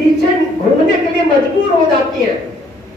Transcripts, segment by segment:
पीछे घूमने के लिए मजबूर हो जाती हैं,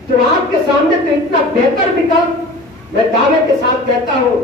तो आपके सामने तो इतना बेहतर विकल्प मैं दावे के साथ कहता हूं।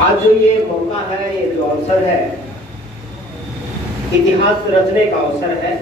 आज जो ये मौका है, ये जो अवसर है, इतिहास रचने का अवसर है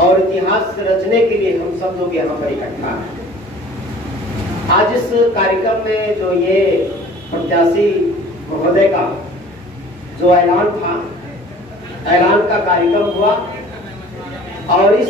और इतिहास रचने के लिए हम सब लोग यहाँ पर इकट्ठा हैं। आज इस कार्यक्रम में जो ये प्रत्याशी महोदय का जो ऐलान था, ऐलान का कार्यक्रम हुआ और इस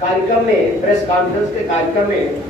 कार्यक्रम में, प्रेस कॉन्फ्रेंस के कार्यक्रम में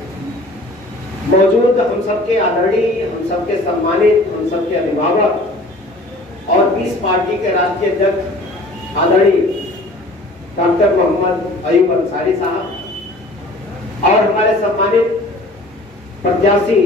मौजूद हम सबके आदरणीय, हम सबके सम्मानित, हम सबके अभिभावक और 20 पार्टी के राष्ट्रीय अध्यक्ष आदरणीय डॉक्टर मोहम्मद अयूब अंसारी साहब और हमारे सम्मानित प्रत्याशी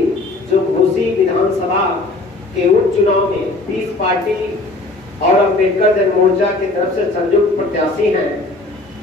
जो घोसी विधानसभा के उपचुनाव में 20 पार्टी और अम्बेडकर जन मोर्चा की तरफ से संयुक्त प्रत्याशी हैं,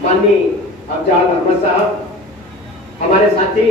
माननीय अफजाल अहमद साहब, हमारे साथी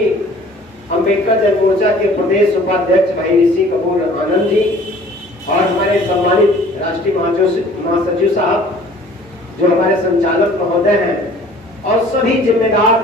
अम्बेडकर जन मोर्चा के प्रदेश उपाध्यक्ष भाई ऋषि कपूर आनंद जी और हमारे सम्मानित राष्ट्रीय महासचिव साहब जो हमारे संचालक महोदय हैं और सभी जिम्मेदार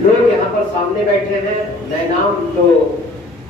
लोग यहाँ पर सामने बैठे हैं। मैं नाम तो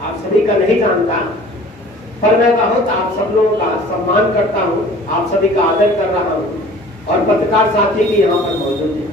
आप सभी का नहीं जानता, पर मैं बहुत आप सब लोगों का सम्मान करता हूँ, आप सभी का आदर कर रहा हूँ और पत्रकार साथी भी यहाँ पर मौजूद हैं।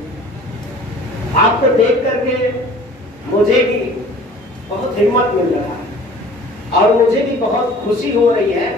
आपको देख करके मुझे भी बहुत हिम्मत मिल रहा है और मुझे भी बहुत खुशी हो रही है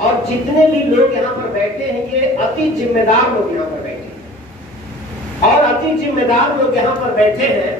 और जितने भी लोग यहाँ पर बैठे हैं ये अति जिम्मेदार लोग यहाँ पर बैठे हैं और अति जिम्मेदार लोग यहाँ पर बैठे हैं,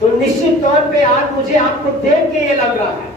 तो निश्चित तौर पे आज मुझे आपको देख के ये लग रहा है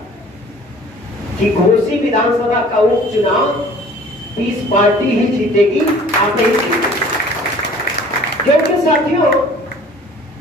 कि घोसी विधानसभा का उपचुनाव 20 पार्टी ही जीतेगी, आप नहीं जीतेगी। क्योंकि साथियों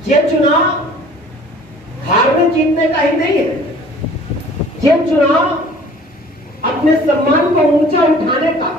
ये चुनाव हारने जीतने का ही नहीं है, ये चुनाव अपने सम्मान को ऊंचा उठाने का,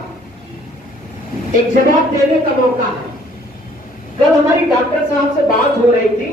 एक जवाब देने का मौका है। कल हमारी डॉक्टर साहब से बात हो रही थी,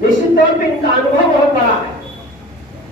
निश्चित तौर पे इनका अनुभव बहुत बड़ा है,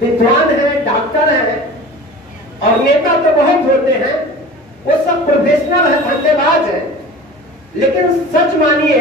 विद्वान है, डॉक्टर है और नेता तो बहुत होते हैं, वो सब प्रोफेशनल है, धन्यवाद है, लेकिन सच मानिए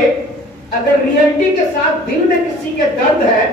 अगर रियलिटी के साथ दिल में किसी के दर्द है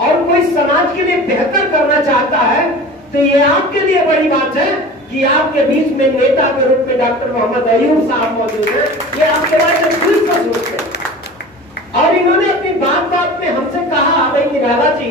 और कोई समाज के लिए बेहतर करना चाहता है तो ये आपके लिए बड़ी बात है कि आपके बीच में नेता के रूप में डॉक्टर मोहम्मद अयूब साहब मौजूद हैं। ये आपके बारे में दिल से सोचते हैं और इन्होंने अपनी बात बात में हमसे कहा, भाई निराला जी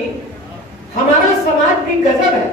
हमारा समाज भी गजब है,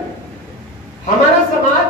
हमारा समाज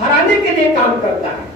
हराने के लिए काम करता है।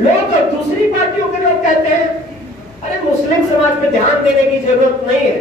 लोग और दूसरी पार्टियों के लोग कहते हैं अरे मुस्लिम समाज पे ध्यान देने की जरूरत नहीं है,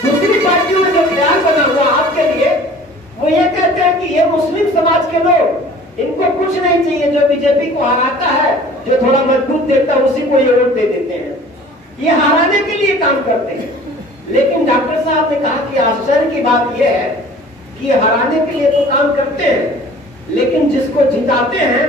दूसरी पार्टियों में जो प्यार बना हुआ आपके लिए वो ये कहते हैं कि ये मुस्लिम समाज के लोग, इनको कुछ नहीं चाहिए, जो बीजेपी को हराता है, जो थोड़ा मजबूत देखता है उसी को ये वोट दे देते हैं, ये हराने के लिए काम करते हैं। लेकिन डॉक्टर साहब ने कहा कि आश्चर्य की बात यह है कि हराने के लिए तो काम करते हैं, लेकिन जिसको जिताते हैं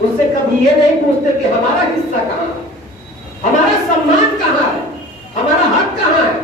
उससे कभी ये नहीं पूछते कि हमारा हिस्सा कहाँ है, हमारा सम्मान कहाँ है, हमारा हक कहाँ है।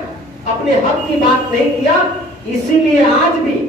अपने हक की बात नहीं किया, इसीलिए आज भी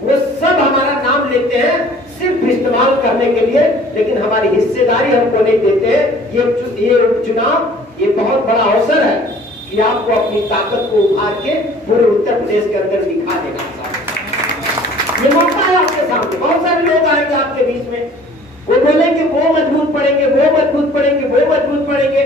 वो सब हमारा नाम लेते हैं सिर्फ इस्तेमाल करने के लिए, लेकिन हमारी हिस्सेदारी हमको नहीं देते हैं। ये उपचुनाव ये बहुत बड़ा अवसर है कि आपको अपनी ताकत को उभार के पूरे उत्तर प्रदेश के अंदर दिखा देगा। ये मौका है आपके सामने, बहुत सारे लोग आएंगे आपके बीच में, वो बोलेंगे वो मजबूत पड़ेंगे, वो मजबूत पड़ेंगे, वो मजबूत पड़ेंगे।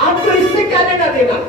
आपको इससे क्या लेना देना?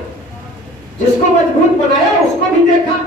जिसको मजबूत बनाया उसको भी देखा,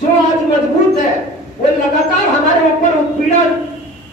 जो आज मजबूत है वो लगातार हमारे ऊपर उत्पीड़न,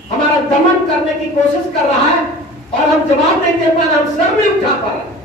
हमारा दमन करने की कोशिश कर रहा है और हम जवाब नहीं दे पा रहे, हम सर नहीं उठा पा रहे।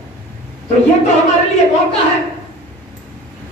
तो ये तो हमारे लिए मौका है,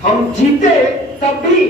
हम जीते तब भी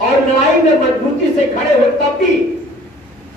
और लड़ाई में मजबूती से खड़े हो तब भी।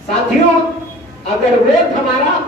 साथियों अगर वोट हमारा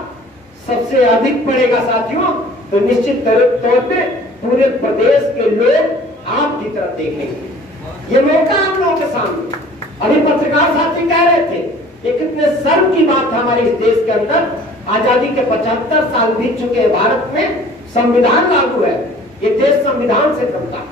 सबसे अधिक पड़ेगा साथियों, तो निश्चित तौर पे पूरे प्रदेश के लोग आपकी तरफ देखेंगे। ये मौका आप लोगों के सामने। अभी पत्रकार साथी कह रहे थे ये कितने शर्म की बात है हमारे इस देश के अंदर, आजादी के 75 साल बीत चुके हैं, भारत में संविधान लागू है, ये देश संविधान से चलता है।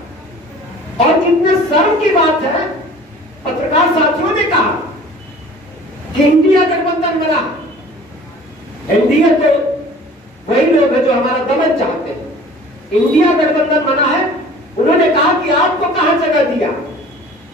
और कितने शर्म की बात है, पत्रकार साथियों ने कहा कि इंडिया गठबंधन बना। एनडीए तो वही लोग हैं जो हमारा दमन चाहते हैं। इंडिया गठबंधन बना है। उन्होंने कहा कि आपको कहां जगह दिया,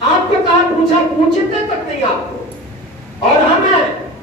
आपको कहां पूछा, पूछते तक नहीं आपको। और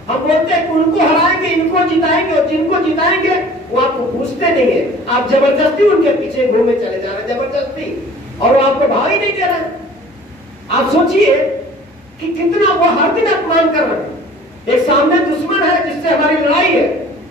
हम बोलते हैं कि उनको हराएंगे, इनको जिताएंगे, और जिनको जिताएंगे वो आपको पूछते नहीं है। आप जबरदस्ती उनके पीछे घूमे चले जा रहे हैं, जबरदस्ती, और वो आपको भाव ही नहीं दे रहे। आप सोचिए कि कितना वो हर दिन अपमान कर रहे हैं। एक सामने दुश्मन है जिससे हमारी लड़ाई है,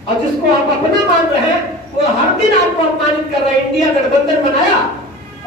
और जिसको आप अपना मान रहे हैं, वो हर दिन आपको अपमानित कर रहा है। इंडिया गठबंधन बनाया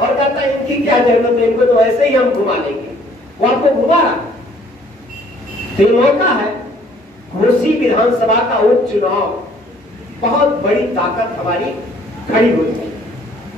और कहता है इनकी क्या जरूरत है, इनको तो ऐसे ही हम घुमा लेंगे। वो आपको घुमा रहा। तो ये मौका है, घोसी विधानसभा का उपचुनाव, बहुत बड़ी ताकत हमारी खड़ी हुई है,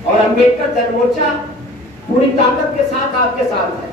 और अंबेडकर जनमोर्चा पूरी ताकत के साथ आपके साथ है।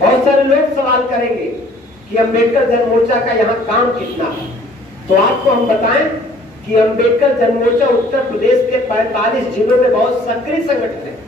बहुत सारे लोग सवाल करेंगे कि अंबेडकर जनमोर्चा का यहाँ काम कितना है, तो आपको हम बताएं कि अंबेडकर जनमोर्चा उत्तर प्रदेश के 45 जिलों में बहुत सक्रिय संगठन है।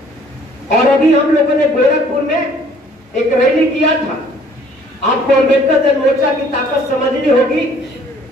और अभी हम लोगों ने गोरखपुर में एक रैली किया था। आपको अंबेडकर जनमोर्चा की ताकत समझनी होगी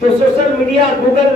तो सोशल मीडिया, गूगल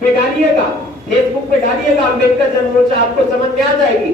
पे डालिएगा, फेसबुक पे डालिएगा अंबेडकर जनमोर्चा, आपको समझ में आ जाएगी।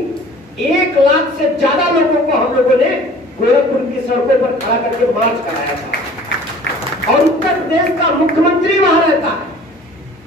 1 लाख से ज्यादा लोगों को हम लोगों ने गोरखपुर की सड़कों पर खड़ा करके मार्च कराया था। और उत्तर प्रदेश का मुख्यमंत्री वहां रहता है,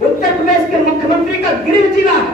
उत्तर प्रदेश के मुख्यमंत्री का गृह जिला है,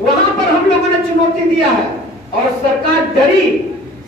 वहां पर हम लोगों ने चुनौती दिया है। और सरकार डरी,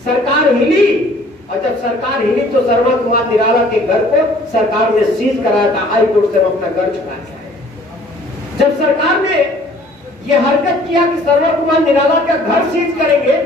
सरकार हिली, और जब सरकार हिली तो शर्मा कुमार निराला के घर को सरकार ने सीज कराया था। हाई कोर्ट से हम अपना घर चुकाया। जब सरकार ने यह हरकत किया कि शर्मा कुमार निराला का घर सीज करेंगे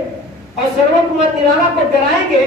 और शर्मा कुमार निराला को डराएंगे,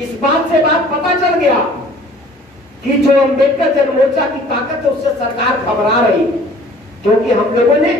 इस बात से बात पता चल गया कि जो अंबेडकर जनमोर्चा की ताकत है उससे सरकार घबरा रही, क्योंकि हम लोगों ने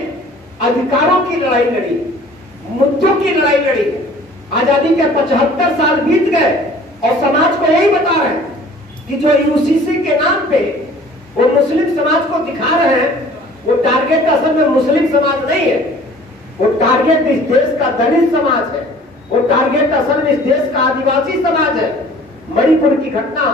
अधिकारों की लड़ाई लड़ी, मुद्दों की लड़ाई लड़ी। आजादी के 75 साल बीत गए और समाज को यही बता रहे हैं कि जो यूसीसी के नाम पे वो मुस्लिम समाज को दिखा रहे हैं, वो टारगेट असल में मुस्लिम समाज नहीं है, वो टारगेट इस देश का दलित समाज है, वो टारगेट असल में इस देश का आदिवासी समाज है। मणिपुर की घटना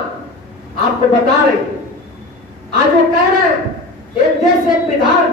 आपको बता रही। आज वो कह रहे हैं एक देश एक विधान,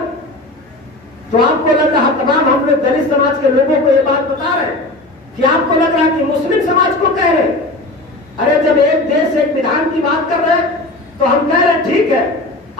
तो आपको लग रहा, तमाम हम लोग दलित समाज के लोगों को ये बात बता रहे हैं कि आपको लग रहा है कि मुस्लिम समाज को कह रहे हैं। अरे जब एक देश एक विधान की बात कर रहे हैं तो हम कह रहे हैं ठीक है,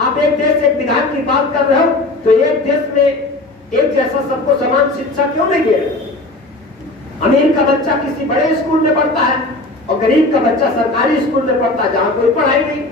आप एक देश एक विधान की बात कर रहे हो तो एक देश में एक जैसा सबको समान शिक्षा क्यों नहीं दे रहे? अमीर का बच्चा किसी बड़े स्कूल में पढ़ता है और गरीब का बच्चा सरकारी स्कूल में पढ़ता है जहां कोई पढ़ाई नहीं।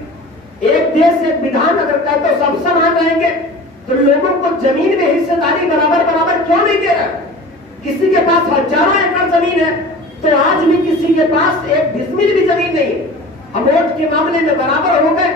एक देश एक विधान अगर कहते हो सब समान रहेंगे तो लोगों को जमीन में हिस्सेदारी बराबर बराबर क्यों नहीं दे रहा? किसी के पास हजारों एकड़ जमीन है तो आज भी किसी के पास एक डिसमिल भी जमीन नहीं है। हम वोट के मामले में बराबर हो गए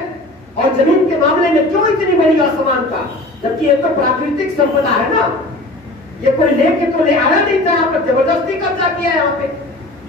और जमीन के मामले में क्यों इतनी बड़ी असमानता? जबकि ये तो प्राकृतिक संपदा है ना, ये कोई लेके तो ले आया नहीं था, यहाँ पर जबरदस्ती कब्जा किया है यहाँ पे।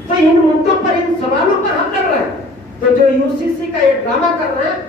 तो इन मुद्दों पर, इन सवालों पर हम लड़ रहे हैं। तो जो यूसीसी का ये ड्रामा कर रहे हैं,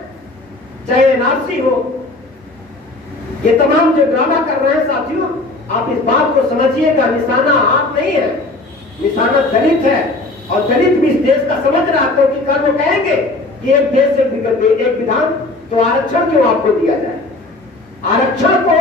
चाहे एनआरसी हो, ये तमाम जो ड्रामा कर रहे हैं साथियों, आप इस बात को समझिएगा, निशाना आप नहीं है, निशाना दलित है। और दलित भी इस देश का समझ रहा है, क्योंकि कल वो कहेंगे कि एक देश से एक विधान, तो आरक्षण क्यों आपको दिया जाए? आरक्षण को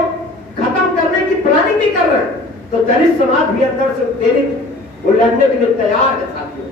खत्म करने की प्लानिंग भी कर रहे हैं। तो दलित समाज भी अंदर से उत्तेजित, वो लड़ने के लिए तैयार है साथियों।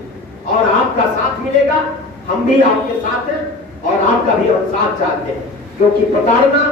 और आपका साथ मिलेगा, हम भी आपके साथ हैं और आपका भी हम साथ चाहते हैं, क्योंकि प्रताड़ना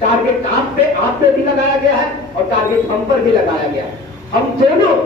टारगेट आप पे भी लगाया गया है और टारगेट हम पर भी लगाया गया है। हम दोनों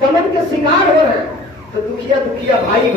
कमल के शिकार हो रहे हैं। तो दुखिया भाई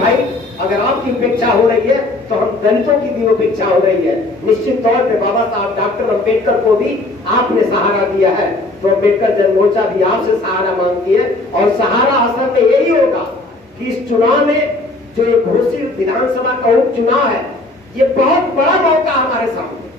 अगर आपकी उपेक्षा हो रही है तो हम दलितों की भी उपेक्षा हो रही है। निश्चित तौर पे बाबा साहब डॉक्टर अम्बेडकर को भी आपने सहारा दिया है, तो अम्बेडकर जनमोर्चा भी आपसे सहारा मांगती है। और सहारा असल में यही होगा कि इस चुनाव में जो ये घोसी विधानसभा का उपचुनाव है, ये बहुत बड़ा मौका हमारे सामने,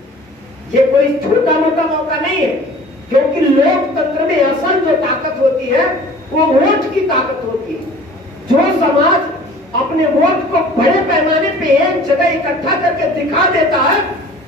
ये कोई छोटा मोटा मौका नहीं है। क्योंकि लोकतंत्र में असल जो ताकत होती है वो वोट की ताकत होती है। जो समाज अपने वोट को बड़े पैमाने पे एक जगह इकट्ठा करके दिखा देता है,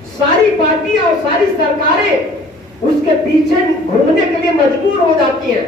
सारी पार्टियां और सारी सरकारें उसके पीछे घूमने के लिए मजबूर हो जाती हैं।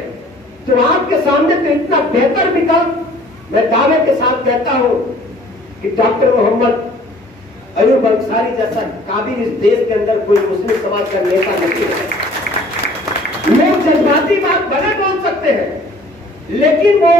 तो आपके सामने तो इतना बेहतर विकल्प, मैं दावे के साथ कहता हूं कि डॉक्टर मोहम्मद अयूब अंसारी जैसा काबिल इस देश के अंदर कोई मुस्लिम समाज का नेता नहीं है। लोग जज्बाती बात भले बोल सकते हैं, लेकिन वो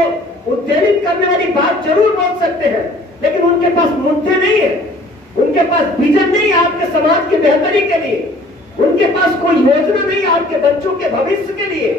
उत्तेजित करने वाली बात जरूर बोल सकते हैं, लेकिन उनके पास मुद्दे नहीं है, उनके पास विजन नहीं है आपके समाज की बेहतरी के लिए, उनके पास कोई योजना नहीं है आपके बच्चों के भविष्य के लिए,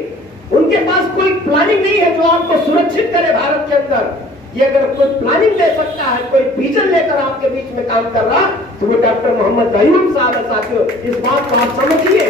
उनके पास कोई प्लानिंग नहीं है जो आपको सुरक्षित करे भारत के अंदर। ये अगर कोई प्लानिंग ले सकता है, कोई विजन लेकर आपके बीच में काम कर रहा, तो वो डॉक्टर मोहम्मद अयूब साहब है। साथियों, इस बात को आप समझिए।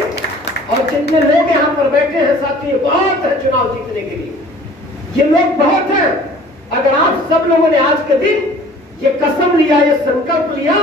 और जितने लोग यहाँ पर बैठे हैं साथियों, बहुत है चुनाव जीतने के लिए, ये लोग बहुत हैं। अगर आप सब लोगों ने आज के दिन ये कसम लिया, ये संकल्प लिया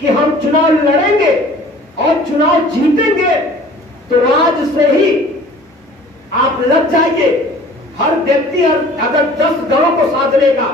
कि हम चुनाव लड़ेंगे और चुनाव जीतेंगे, तो आज से ही आप लग जाइए। हर व्यक्ति अगर 10 गांव को साध लेगा,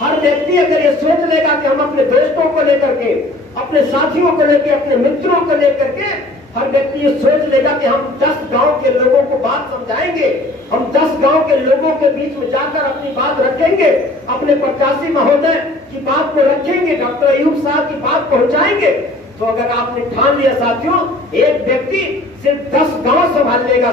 हर व्यक्ति अगर ये सोच लेगा कि हम अपने दोस्तों को लेकर के, अपने साथियों को लेकर, अपने मित्रों को लेकर के, हर व्यक्ति ये सोच लेगा कि हम 10 गांव के लोगों को बात समझाएंगे, हम 10 गांव के लोगों के बीच में जाकर अपनी बात रखेंगे, अपने प्रत्याशी महोदय की बात को रखेंगे, डॉक्टर अयूब साहब की बात पहुंचाएंगे। तो अगर आपने ठान लिया साथियों, एक व्यक्ति सिर्फ 10 गांव संभाल लेगा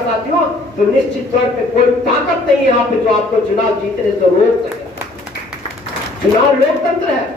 साथियों, तो निश्चित तौर पे कोई ताकत नहीं है यहाँ पे जो आपको चुनाव जीतने से रोक सके। चुनाव लोकतंत्र है,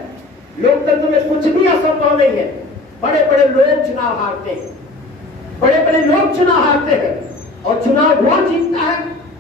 लोकतंत्र में कुछ भी असंभव नहीं है। बड़े बड़े लोग चुनाव हारते हैं, बड़े बड़े लोग चुनाव हारते हैं, और चुनाव वो जीतता है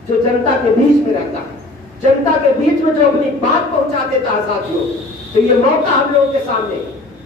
जो जनता के बीच में रहता है, जनता के बीच में जो अपनी बात पहुंचा देता है साथियों। तो ये मौका हम लोगों के सामने,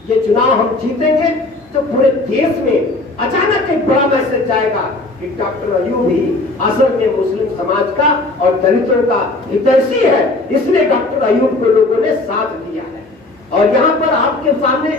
ये चुनाव हम जीतेंगे तो पूरे देश में अचानक एक बड़ा मैसेज जाएगा कि डॉक्टर अयूब ही असल में मुस्लिम समाज का और दलितों का हितैषी है, इसलिए डॉक्टर अयूब को लोगों ने साथ दिया है। और यहाँ पर आपके सामने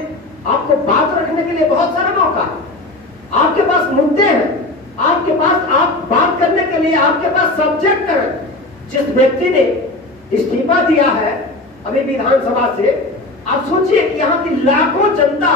आपको बात रखने के लिए बहुत सारा मौका है, आपके पास मुद्दे हैं, आपके पास आप बात करने के लिए आपके पास सब्जेक्ट है। जिस व्यक्ति ने इस्तीफा दिया है अभी विधानसभा से, आप सोचिए कि यहाँ की लाखों जनता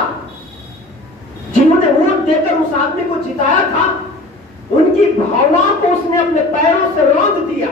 जिन्होंने वोट देकर उस आदमी को जिताया था, उनकी भावनाओं को उसने अपने पैरों से रौंद दिया,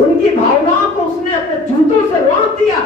उनकी भावनाओं को उसने अपने जूतों से रौंद दिया।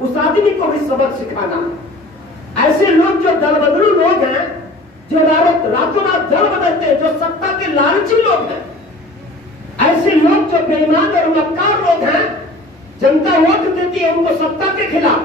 उस आदमी को भी सबक सिखाना। ऐसे लोग जो दल बदलू लोग हैं, जो रातों रात दल बदलते हैं, जो सत्ता के लालची लोग हैं, ऐसे लोग जो बेईमान और मक्कार लोग हैं, जनता वोट देती है उनको सत्ता के खिलाफ,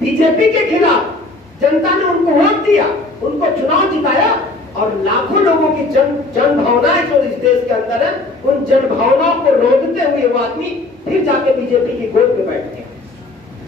बीजेपी के खिलाफ, जनता ने उनको वोट दिया, उनको चुनाव जिताया, और लाखों लोगों की जन भावनाएं जो इस देश के अंदर है, उन जन भावनाओं को रोकते हुए वो आदमी फिर जाके बीजेपी की गोद में बैठ गया।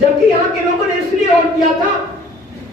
जबकि यहाँ के लोगों ने इसलिए वोट दिया था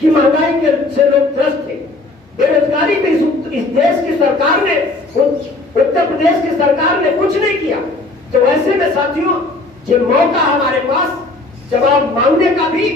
कि महंगाई से लोग त्रस्त थे, बेरोजगारी पे इस देश की सरकार ने, उत्तर प्रदेश की सरकार ने कुछ नहीं किया। तो ऐसे में साथियों, ये मौका हमारे पास जवाब मांगने का भी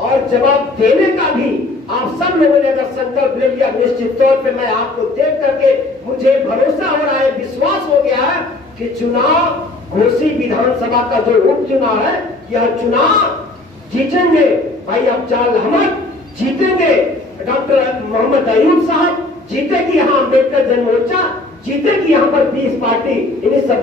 और जवाब देने का भी। आप सब लोगों ने अगर संकल्प ले लिया, निश्चित तौर पे मैं आपको देख करके मुझे भरोसा हो रहा है, विश्वास हो गया है कि चुनाव घोसी विधानसभा का जो उपचुनाव है, यह चुनाव जीतेंगे भाई अफजाल अहमद, जीतेंगे डॉक्टर मोहम्मद अयूब साहब, जीतेगी यहाँ अम्बेडकर जन मोर्चा, जीतेगी यहाँ पर पीस पार्टी। इन्हीं सब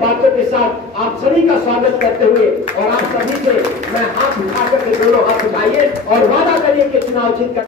बातों के साथ आप सभी का स्वागत करते हुए, और आप सभी से मैं हाथ उठा करके दोनों हाथ उठाइए और वादा करिए कि चुनाव जीत कर